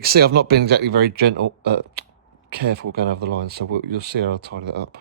You see, I've not been exactly very gentle, careful going over the line, so you'll see how I'll tidy that up.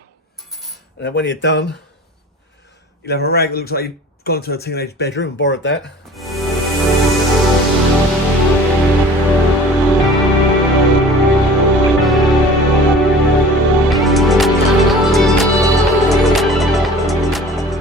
And then when you're done, you'll have a rag that looks like you've gone to a teenage bedroom and borrowed that.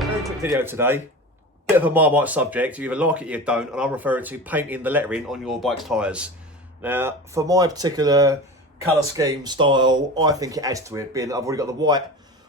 Very quick video today. Bit of a Marmite subject. You either like it or you don't, and I'm referring to painting the lettering on your bike's tyres. Now, for my particular colour scheme, style, I think it adds to it. Being I've already got the white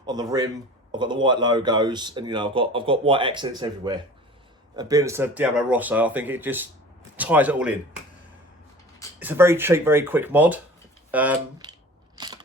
on the rim, I've got the white logos, and you know I've got white accents everywhere. And being it's a Diablo Rosso, I think it just ties it all in. It's a very cheap, very quick mod. Good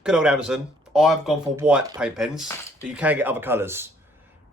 old Amazon. I've gone for white paint pens, but you can get other colours: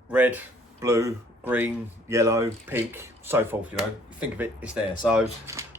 red, blue, green, yellow, pink, so forth. You know, think of it, it's there. So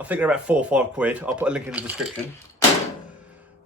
I think they're about £4 or £5. I'll put a link in the description.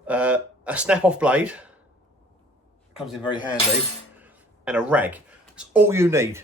A snap-off blade comes in very handy, and a rag. It's all you need.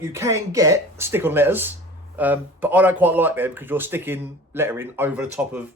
You can get stick-on letters, but I don't quite like them because you're sticking lettering over the top of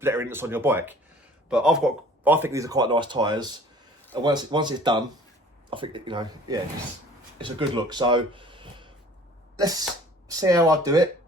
lettering that's on your bike. But I think these are quite nice tyres, and once it's done, I think yeah, it's a good look. So let's see how I do it.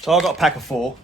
So I got a pack of 4.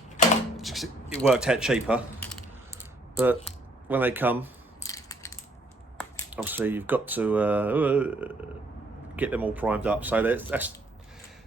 It worked out cheaper, but when they come, obviously you've got to get them all primed up. So that's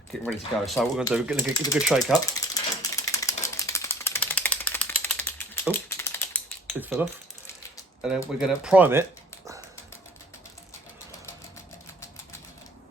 getting ready to go. So what we're going to do, we're going to give it a good shake up. Oh, it fell off. And then we're going to prime it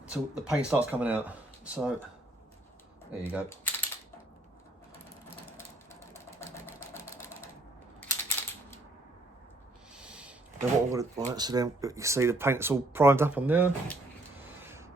till the paint starts coming out. So there you go. Then what I'm going to, right, so then you can see the paint's all primed up on there.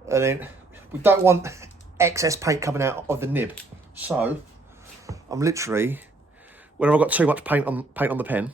And then we don't want excess paint coming out of the nib. So I'm literally, whenever I've got too much paint on the pen,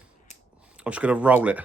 I'm just going to roll it.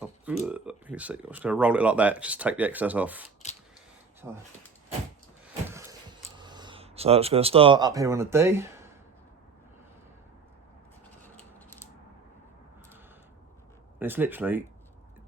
Oh, you can see, I'm just going to roll it like that, just take the excess off. So I'm just going to start up here on the D. It's literally, it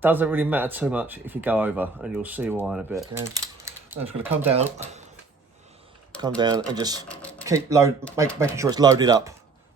doesn't really matter too much if you go over, and you'll see why in a bit. Okay? I'm just going to come down and just keep making sure it's loaded up,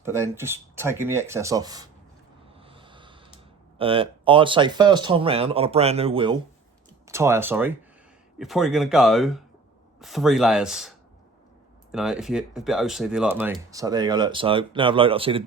but then just taking the excess off. I'd say first time round on a brand new tyre, you're probably going to go 3 layers. You know, if you're a bit OCD like me. So there you go, look. So now I've loaded up, see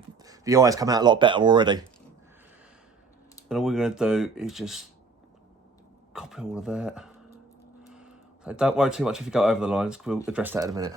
the eyes come out a lot better already. And all we're going to do is just copy all of that. So don't worry too much if you go over the lines, we'll address that in a minute.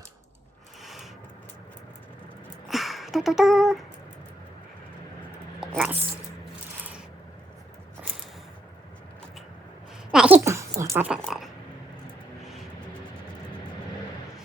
Nice.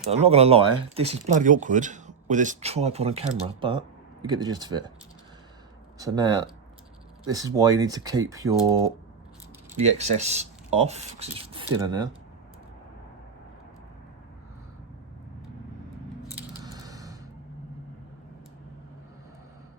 Now, I'm not going to lie, this is bloody awkward with this tripod and camera, but you get the gist of it. So now, this is why you need to keep the excess off, because it's thinner now.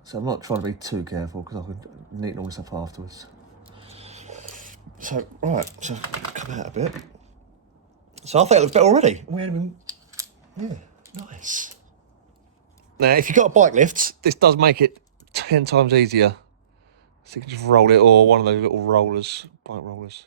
So I'm not trying to be too careful because I could neaten all this up afterwards. So, right, so come out a bit. So I think it looks better already. We haven't even, yeah, nice. Now, if you've got a bike lift, this does make it 10 times easier. So you can just roll it, or one of those little rollers, bike rollers.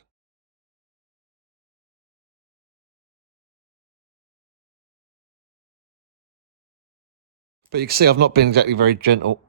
But you can see I've not been exactly very gentle,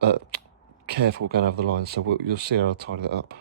careful going over the line, so you'll see how I'll tidy that up.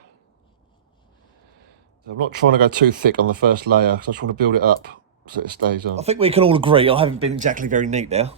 So I'm not trying to go too thick on the first layer, because I just want to build it up so it stays on. I think we can all agree I haven't been exactly very neat there.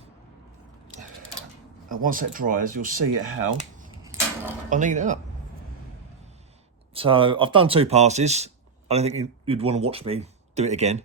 And once that dries, you'll see how I neat it up. So I've done 2 passes. I don't think you'd want to watch me do it again.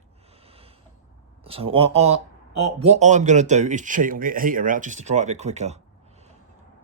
So what I'm going to do is cheat. I'm going to get a heater out just to dry it a bit quicker.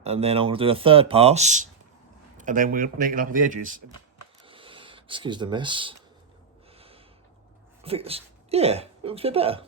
And then I'm going to do a 3rd pass. And then we're neaten up the edges. Excuse the mess. I think yeah, it looks a bit better.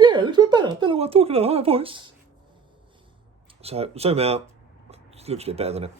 Yeah, it looks a bit better. I don't know why I'm talking at a high voice. So zoom out, it looks a bit better than it.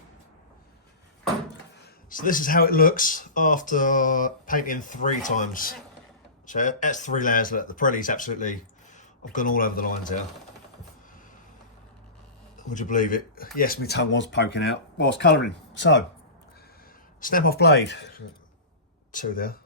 So this is how it looks after painting 3 times. So that's 3 layers. Look, the Pirelli's absolutely, I've gone all over the lines here. Would you believe it? Yes, my tongue was poking out whilst colouring. So, snap off blade. 2 there.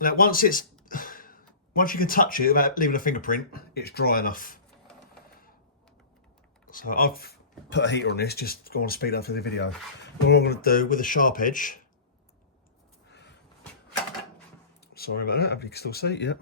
Now once you can touch it without leaving a fingerprint, it's dry enough. So I've put a heater on this, just go on to speed up for the video. What I'm going to do with a sharp edge. Sorry about that, I hope you can still see it, yep.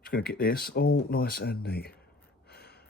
Just going to get this all nice and neat.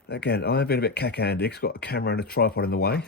Again, I have been a bit cack-handed because I've got a camera and a tripod in the way.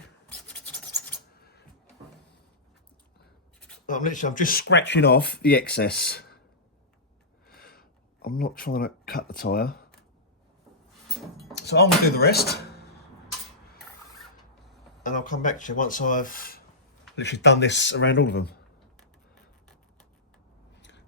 I'm just scratching off the excess. I'm not trying to cut the tyre. So I'm going to do the rest. And I'll come back to you once I've literally done this around all of them.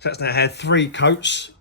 So that's now had 3 coats.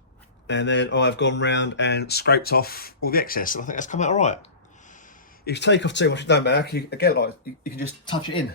And then I've gone round and scraped off all the excess. And I think that's come out all right. If you take off too much, it don't matter. You can just touch it in.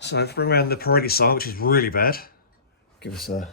So if we bring around the Pirelli side, which is really bad, give us a...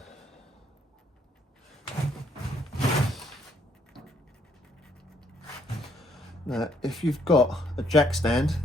Now, if you've got a jack stand,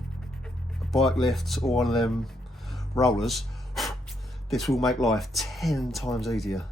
a bike lift, or one of them rollers, this will make life 10 times easier.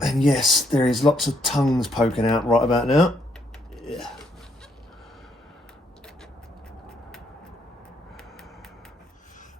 And yes, there is lots of tongues poking out right about now. Yeah.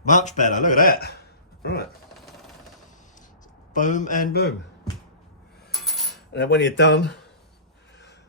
Much better, look at that. Right. Boom and boom. And then when you're done,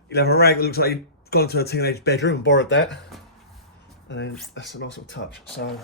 you'll have a rag that looks like you've gone to a teenage bedroom and borrowed that. And then that's a nice little touch. So,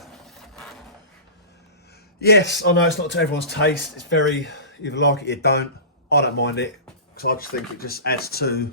yes, I know it's not to everyone's taste. It's very, you either like it or you don't. I don't mind it, because I just think it just adds to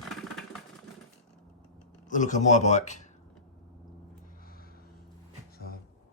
the look of my bike.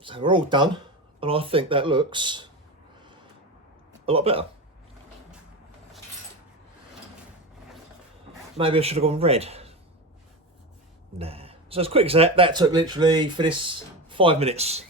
So we're all done. And I think that looks a lot better. Maybe I should have gone red. Nah. So as quick as that took literally for this 5 minutes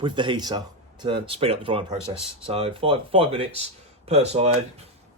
with the heater to speed up the drying process. So five minutes per side,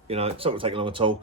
you know, it's not going to take long at all.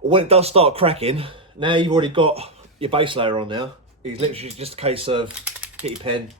When it does start cracking, now you've already got your base layer on now. It's literally just a case of get your pen,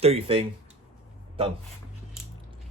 do your thing, done.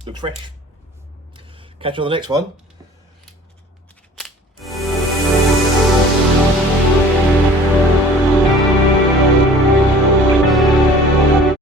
Looks fresh. Catch you on the next one.